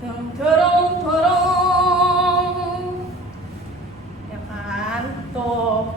Ya kan, tuh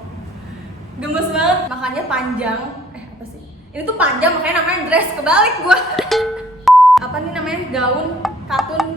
gemes banget, makanya panjang. Apa sih? Ini tuh panjang makanya namanya dress, kebalik gua. Apa nih namanya? Gaun katun.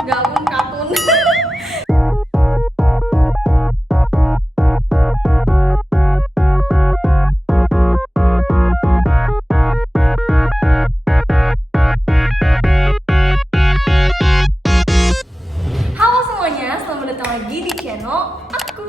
Halo semuanya, selamat datang lagi di channel aku.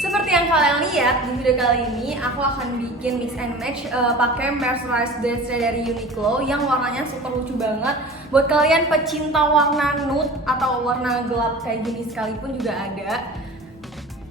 Seperti yang kalian lihat di video kali ini, aku akan bikin mix and match pakai mercerized dress dari Uniqlo yang warnanya super lucu banget. Buat kalian pecinta warna nude atau warna gelap kayak gini sekalipun juga ada.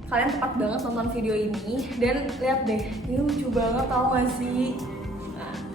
Kalian tepat banget nonton video ini dan lihat deh, ini lucu banget, tau gak sih?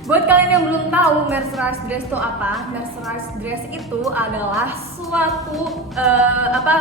Buat kalian yang belum tahu mercerized dress itu apa, mercerized dress itu adalah suatu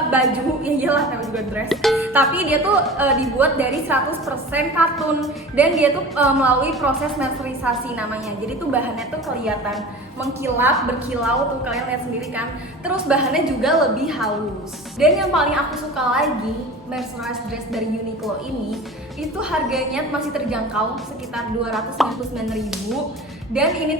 baju, ya iyalah namanya juga dress. Tapi dia tuh dibuat dari 100% katun dan dia tuh melalui proses mercerisasi namanya. Jadi tuh bahannya tuh kelihatan mengkilap, berkilau tuh kalian lihat sendiri kan. Terus bahannya juga lebih halus. Dan yang paling aku suka lagi, mercerized dress dari Uniqlo ini itu harganya masih terjangkau sekitar 299.000 dan ini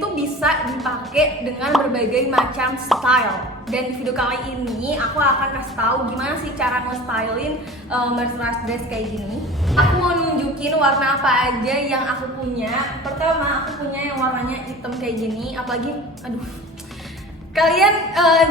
tuh bisa dipakai dengan berbagai macam style. Dan di video kali ini aku akan kasih tahu gimana sih cara nge-stylein mercerized dress kayak gini. Aku mau nunjukin warna apa aja yang aku punya. Pertama, aku punya yang warnanya hitam kayak gini, apalagi aduh. Kalian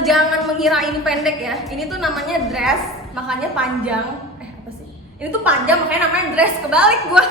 jangan mengira ini pendek ya. Ini tuh namanya dress, makanya panjang. Apa sih? Ini tuh panjang makanya namanya dress, kebalik gua.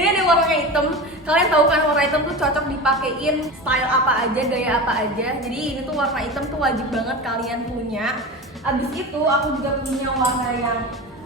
Ini ada warnanya hitam. Kalian tahu kan warna hitam tuh cocok dipakein style apa aja, gaya apa aja. Jadi ini tuh warna hitam tuh wajib banget kalian punya. Abis itu aku juga punya warna yang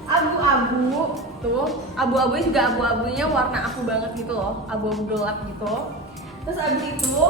abu-abu. Tuh, abu-abunya juga abu-abunya warna aku banget gitu loh, abu-abu gelap gitu. Terus abis itu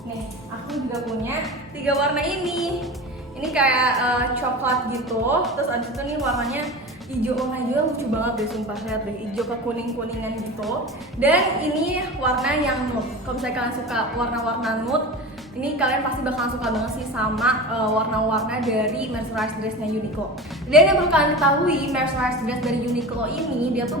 nih, aku juga punya 3 warna ini. Ini kayak coklat gitu. Terus abis itu nih warnanya hijau, warna hijau lucu banget deh, sumpah. Lihat deh, hijau ke kuning-kuningan gitu. Dan ini warna yang nude. Kalau misalnya kalian suka warna-warna nude, ini kalian pasti bakalan suka banget sih sama warna-warna dari mercerized dressnya Uniqlo. Dan yang perlu kalian ketahui, mercerized dress dari Uniqlo ini dia tuh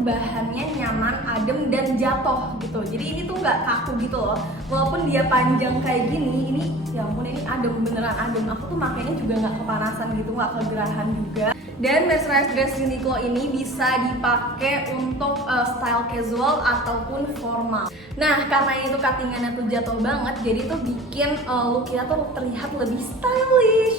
bahannya nyaman, adem, dan jatuh gitu. Jadi ini tuh nggak kaku gitu loh. Walaupun dia panjang kayak gini, ini ya ampun ini adem, beneran adem. Aku tuh makanya juga nggak kepanasan gitu, nggak kegerahan juga. Dan mercerized dress Uniqlo ini bisa dipakai untuk style casual ataupun formal. Nah, karena itu cuttingannya tuh jatuh banget, jadi tuh bikin look kita tuh terlihat lebih stylish.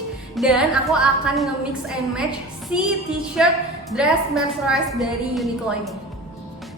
Dan aku akan nge-mix and match si t-shirt dress mercerized dari Uniqlo ini.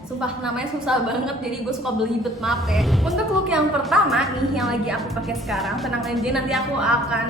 Sumpah namanya susah banget, jadi gue suka belibet, maaf ya. Untuk look yang pertama nih yang lagi aku pakai sekarang, tenang aja nanti aku akan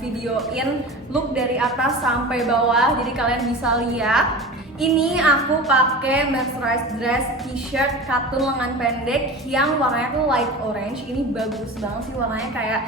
videoin look dari atas sampai bawah, jadi kalian bisa lihat. Ini aku pakai mercerized dress t-shirt katun lengan pendek yang warnanya tuh light orange. Ini bagus banget sih warnanya, kayak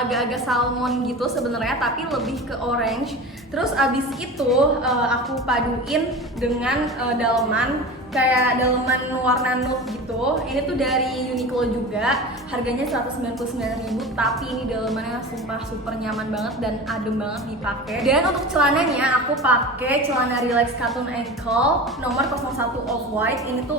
agak-agak salmon gitu sebenarnya, tapi lebih ke orange. Terus abis itu aku paduin dengan daleman kayak daleman warna nude gitu. Ini tuh dari Uniqlo juga, harganya 199.000, tapi ini dalemannya sumpah super nyaman banget dan adem banget dipakai. Dan untuk celananya aku pakai celana relax katun ankle nomor 01 off white. Ini tuh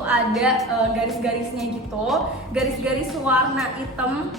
ada garis-garisnya gitu, garis-garis warna hitam.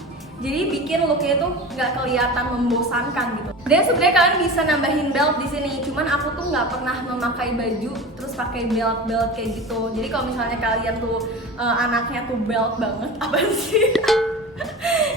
Jadi bikin looknya tuh nggak kelihatan membosankan gitu. Dan sebenarnya kalian bisa nambahin belt di sini. Cuman aku tuh nggak pernah memakai baju terus pakai belt kayak gitu. Jadi kalau misalnya kalian tuh anaknya tuh belt banget, apa sih?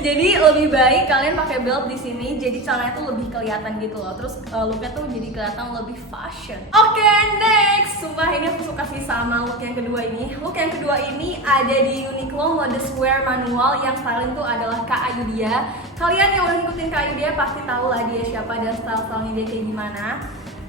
Jadi lebih baik kalian pakai belt di sini. Jadi celananya tuh lebih kelihatan gitu loh. Terus looknya tuh jadi kelihatan lebih fashion. Oke, next. Sumpah ini aku suka sih sama look yang kedua ini. Look yang kedua ini ada di Uniqlo Modest Wear Manual yang styling tuh adalah Kak Ayudhya. Kalian yang udah ngikutin Kak Ayudhya pasti tahu lah dia siapa dan style-stylenya dia kayak gimana.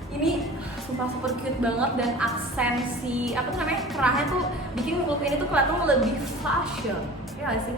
Ini sumpah super cute banget dan aksen si apa tuh namanya kerahnya tuh bikin look ini tuh kelihatan lebih fashion. Ya gak sih?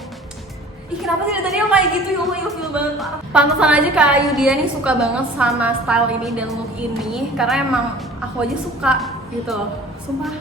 Ih kenapa sih tadi aku kayak gitu, ya Allah ilfil banget parah. Pantesan aja Kak Ayudhya nih suka banget sama style ini dan look ini, karena emang aku aja suka gitu loh. Sumpah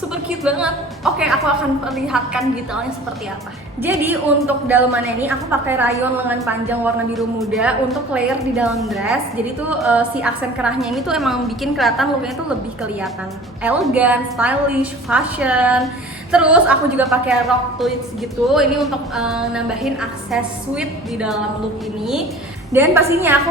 super cute banget. Oke, aku akan perlihatkan detailnya seperti apa. Jadi untuk dalamannya ini aku pakai rayon lengan panjang warna biru muda untuk layer di dalam dress. Jadi tuh si aksen kerahnya ini tuh emang bikin kelihatan looknya tuh lebih kelihatan elegan, stylish, fashion. Terus aku juga pakai rok pleats gitu. Ini untuk nambahin akses sweet di dalam look ini. Dan pastinya aku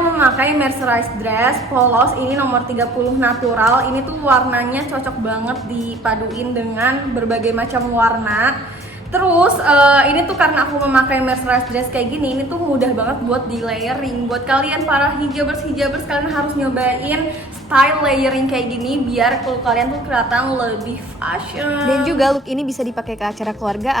memakai mercerized dress polos ini nomor 30 natural. Ini tuh warnanya cocok banget dipaduin dengan berbagai macam warna. Terus ini tuh karena aku memakai mercerized dress kayak gini, ini tuh mudah banget buat di layering. Buat kalian para hijabers kalian harus nyobain style layering kayak gini biar kalau kalian tuh kelihatan lebih fashion. Dan juga look ini bisa dipakai ke acara keluarga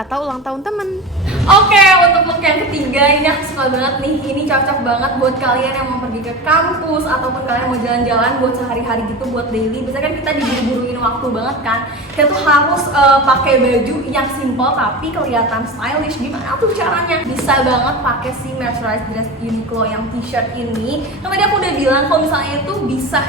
atau ulang tahun temen. Oke, untuk look yang ketiga ini aku suka banget nih. Ini cocok banget buat kalian yang mau pergi ke kampus ataupun kalian mau jalan-jalan buat sehari-hari gitu, buat daily. Biasanya kan kita diburu-buruin waktu banget kan. Kita tuh harus pakai baju yang simple tapi kelihatan stylish. Gimana tuh caranya? Bisa banget pakai si mercerized dress Uniqlo yang t-shirt ini. Kan tadi aku udah bilang kalau misalnya itu bisa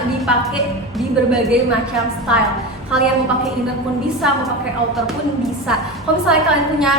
dipakai di berbagai macam style. Kalian mau pakai inner pun bisa, mau pakai outer pun bisa. Kalau misalnya kalian punya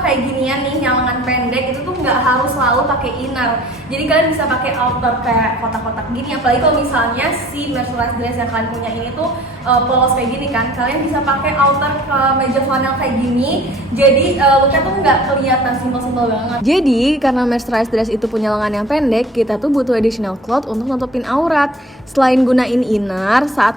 kayak ginian nih yang lengan pendek, itu tuh nggak harus selalu pakai inner. Jadi kalian bisa pakai outer kayak kotak-kotak gini. Apalagi kalau misalnya si mercerized dress yang kalian punya ini tuh polos kayak gini kan, kalian bisa pakai outer ke meja flanel kayak gini. Jadi looknya tuh nggak kelihatan simpel-simpel banget. Jadi karena mercerized dress itu punya lengan yang pendek, kita tuh butuh additional cloth untuk nutupin aurat. Selain gunain inner, saat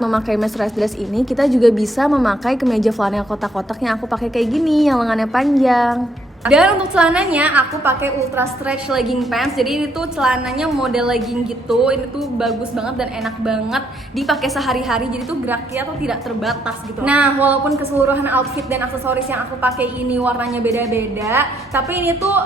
memakai mercerized dress ini kita juga bisa memakai kemeja flanel kotak-kotak yang aku pakai kayak gini, yang lengannya panjang. Dan untuk celananya aku pakai ultra stretch legging pants. Jadi ini tuh celananya model legging gitu. Ini tuh bagus banget dan enak banget dipakai sehari-hari. Jadi tuh geraknya tuh tidak terbatas gitu. Nah, walaupun keseluruhan outfit dan aksesoris yang aku pakai ini warnanya beda-beda, tapi ini tuh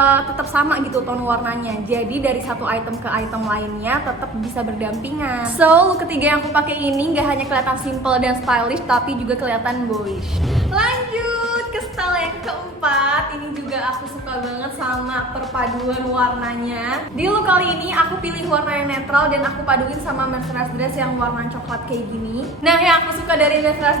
tetap sama gitu tone warnanya. Jadi dari satu item ke item lainnya tetap bisa berdampingan. So, look ketiga yang aku pakai ini nggak hanya kelihatan simple dan stylish, tapi juga kelihatan boyish. Lanjut ke style yang keempat. Ini juga aku suka banget sama perpaduan warnanya. Di look kali ini aku pilih warna yang netral dan aku paduin sama mercerized dress yang warna coklat kayak gini. Nah, yang aku suka dari mercerized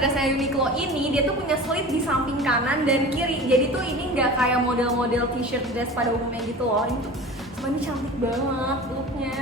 dressnya Uniqlo ini, dia tuh punya slit di samping kanan dan kiri. Jadi tuh ini nggak kayak model-model t-shirt dress pada umumnya gitu loh. Ini tuh semuanya cantik banget looknya.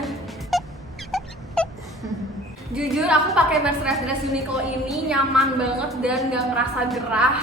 Jujur aku pakai mercerized dress Uniqlo ini nyaman banget dan nggak ngerasa gerah.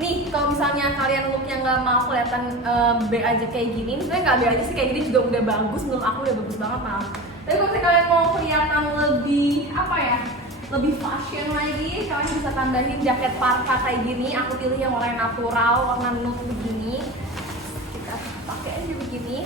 Nih, kalau misalnya kalian looknya nggak mau kelihatan B aja kayak gini, sebenarnya nggak B aja sih, kayak gini juga udah bagus, menurut aku udah bagus banget malah. Tapi kalau misalnya kalian mau kelihatan lebih lebih fashion lagi, kalian bisa tambahin jaket parka kayak gini. Aku pilih yang warna natural, warna nude begini. Kita pakai aja begini.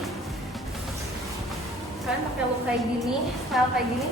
Kalian pakai look kayak gini, style kayak gini.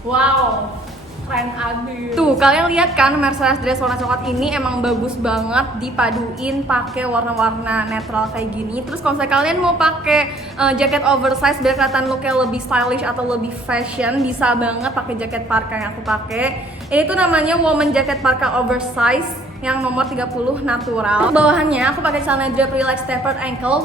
Wow, keren abis. Tuh, kalian lihat kan mercerized dress warna coklat ini emang bagus banget dipaduin pakai warna-warna netral kayak gini. Terus kalau misalnya kalian mau pakai jaket oversize biar kelihatan looknya lebih stylish atau lebih fashion, bisa banget pakai jaket parka yang aku pakai. Ini tuh namanya woman jacket parka oversize yang nomor 30 natural. Bawahannya aku pakai celana drap relax tapered ankle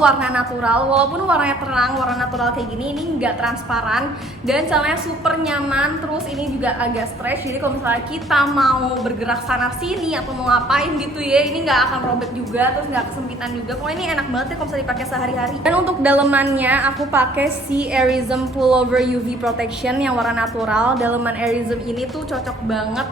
warna natural. Walaupun warnanya terang, warna natural kayak gini, ini nggak transparan dan celananya super nyaman. Terus ini juga agak stretch. Jadi kalau misalnya kita mau bergerak sana sini atau mau ngapain gitu ya, ini nggak akan robek juga, terus nggak kesempitan juga. Pokoknya ini enak banget ya kalau bisa dipakai sehari-hari. Dan untuk dalemannya aku pakai si Airism Pullover UV Protection yang warna natural. Daleman Airism ini tuh cocok banget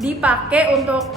dipakai untuk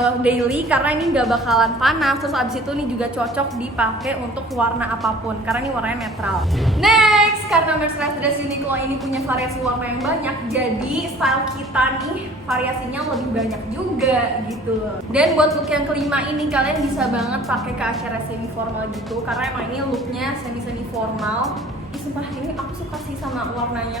daily karena ini nggak bakalan panas. Terus abis itu nih juga cocok dipakai untuk warna apapun karena ini warnanya netral. Next, karena mercerized dress Uniqlo ini punya variasi warna yang banyak, jadi style kita nih variasinya lebih banyak juga gitu. Dan buat look yang kelima ini kalian bisa banget pakai ke acara semi formal gitu karena emang ini looknya semi formal. Sumpah ini aku suka sih sama warnanya,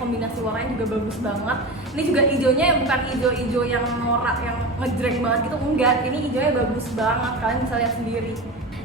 kombinasi warnanya juga bagus banget. Ini juga hijaunya bukan hijau yang norak yang ngejreng banget gitu, enggak. Ini hijaunya bagus banget, kalian bisa lihat sendiri.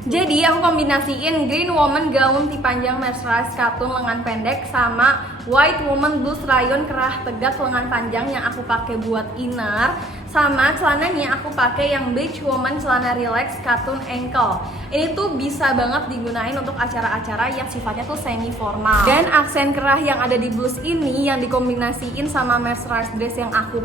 Jadi aku kombinasiin green woman gaun tee panjang mercerized katun lengan pendek sama white woman blues rayon kerah tegak lengan panjang yang aku pakai buat inner. Sama celananya aku pakai yang beige woman celana relax katun ankle. ini tuh bisa banget digunain untuk acara-acara yang sifatnya tuh semi formal. Dan aksen kerah yang ada di blus ini yang dikombinasiin sama mercerized dress yang aku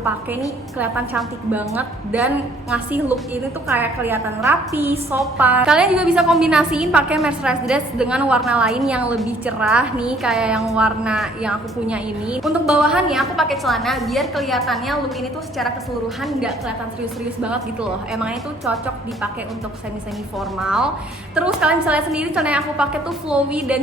pakai nih kelihatan cantik banget dan ngasih look ini tuh kayak kelihatan rapi, sopan. Kalian juga bisa kombinasiin pakai mercerized dress dengan warna lain yang lebih cerah nih, kayak yang warna yang aku punya ini. Untuk bawahannya aku pakai celana biar kelihatannya look ini tuh secara keseluruhan nggak kelihatan serius-serius banget gitu loh. Emang itu cocok dipakai untuk semi-semi formal. Terus kalian bisa lihat sendiri celana yang aku pakai tuh flowy dan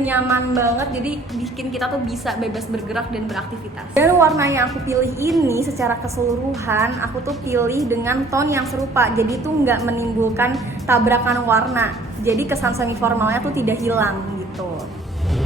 nyaman banget, jadi bikin kita tuh bisa bebas bergerak dan beraktivitas. Dan warna yang aku pilih ini secara keseluruhan aku tuh pilih dengan tone yang serupa, jadi tuh nggak menimbulkan tabrakan warna, jadi kesan semi formalnya tuh tidak hilang gitu.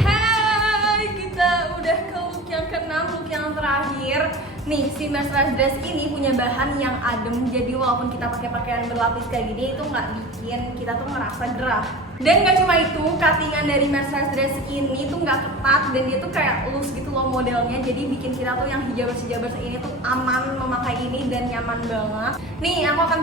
Hai, kita udah ke look yang keenam, look yang terakhir. Nih, si mercerized dress ini punya bahan yang adem, jadi walaupun kita pakai pakaian berlapis kayak gini itu nggak bikin kita tuh ngerasa gerah. Dan nggak cuma itu, cuttingan dari mercerized dress ini tuh nggak ketat dan dia tuh kayak loose gitu loh modelnya, jadi bikin kita tuh yang hijabers ini tuh aman memakai ini dan nyaman banget. Nih, aku akan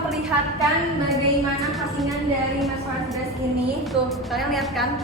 perlihatkan bagaimana cuttingan dari mercerized dress ini. Tuh, kalian lihat kan?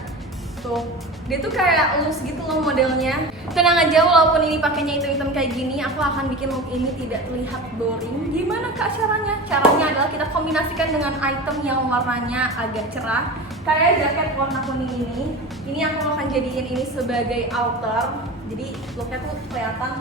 Tuh, dia tuh kayak loose gitu loh modelnya. Tenang aja, walaupun ini pakainya hitam-hitam kayak gini, aku akan bikin look ini tidak terlihat boring. Gimana kak caranya? Caranya adalah kita kombinasikan dengan item yang warnanya agak cerah, kayak jaket warna kuning ini. Ini aku akan jadiin ini sebagai outer, jadi looknya tuh kelihatan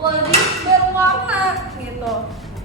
lebih berwarna gitu.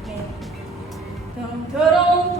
Nih, turung,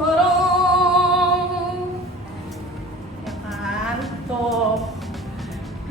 ya kan? Tuh,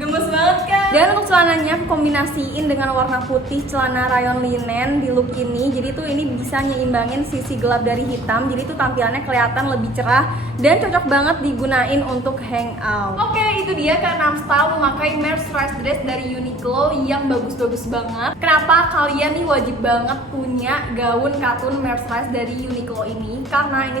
gemes banget kan? Dan untuk celananya aku kombinasiin dengan warna putih celana rayon linen di look ini. Jadi tuh ini bisa nyeimbangin sisi gelap dari hitam. Jadi tuh tampilannya kelihatan lebih cerah dan cocok banget digunain untuk hangout. Oke, itu dia ke-6 style memakai mercerized dress dari Uniqlo yang bagus-bagus banget. Kenapa kalian nih wajib banget punya gaun katun mercerized dari Uniqlo ini? Karena ini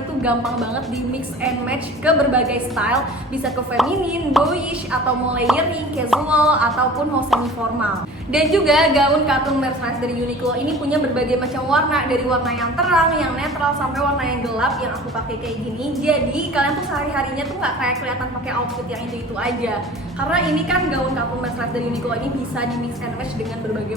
tuh gampang banget di mix and match ke berbagai style. Bisa ke feminin, boyish, atau mau layering, casual, ataupun mau semi formal. Dan juga gaun katun mercerized dari Uniqlo ini punya berbagai macam warna, dari warna yang terang, yang netral, sampai warna yang gelap yang aku pakai kayak gini. Jadi kalian tuh sehari-harinya tuh nggak kayak kelihatan pakai outfit yang itu aja. Karena ini kan gaun katun mercerized dari Uniqlo ini bisa di mix and match dengan berbagai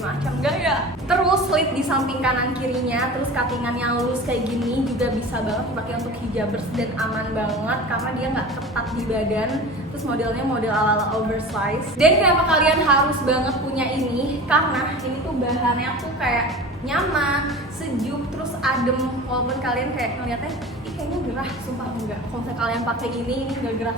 macam gaya. Terus slit di samping kanan kirinya, terus cuttingan yang lurus kayak gini juga bisa banget dipakai untuk hijabers dan aman banget karena dia nggak ketat di badan. Terus modelnya model ala-ala oversize. Dan kenapa kalian harus banget punya ini? Karena ini tuh bahannya tuh kayak nyaman, sejuk, terus adem. Walaupun kalian kayak ngeliatnya, ih kayaknya gerah, sumpah enggak. Kalau misalnya kalian pakai ini nggak gerah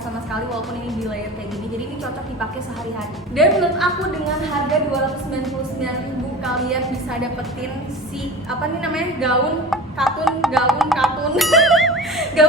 sama sekali walaupun ini di layer kayak gini. Jadi ini cocok dipakai sehari-hari. Dan menurut aku dengan harga 299.000 kalian bisa dapetin si apa nih namanya gaun katun gaun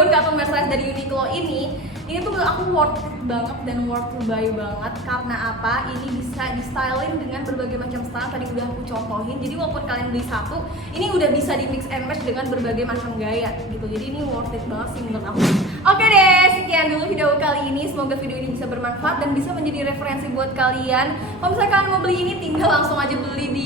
katun mercerized dari Uniqlo ini tuh menurut aku worth it banget dan worth to buy banget. Karena apa? Ini bisa di styling dengan berbagai macam style, tadi udah aku contohin. Jadi walaupun kalian beli satu, ini udah bisa di mix and match dengan berbagai macam gaya gitu. Jadi ini worth it banget sih menurut aku. Oke deh, sekian dulu video kali ini. Semoga video ini bisa bermanfaat dan bisa menjadi referensi buat kalian. Kalau misalnya kalian mau beli ini, tinggal langsung aja beli di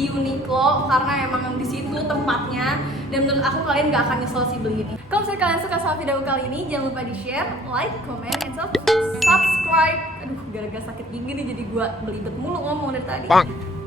Uniqlo karena emang di situ tempatnya. Dan menurut aku kalian gak akan nyesel sih beli ini. Kalau misalnya kalian suka sama video kali ini, jangan lupa di share, like, comment, and subscribe. Aduh, gara-gara sakit gigi nih jadi gua belibet mulu ngomong dari tadi.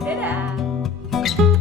Dadah.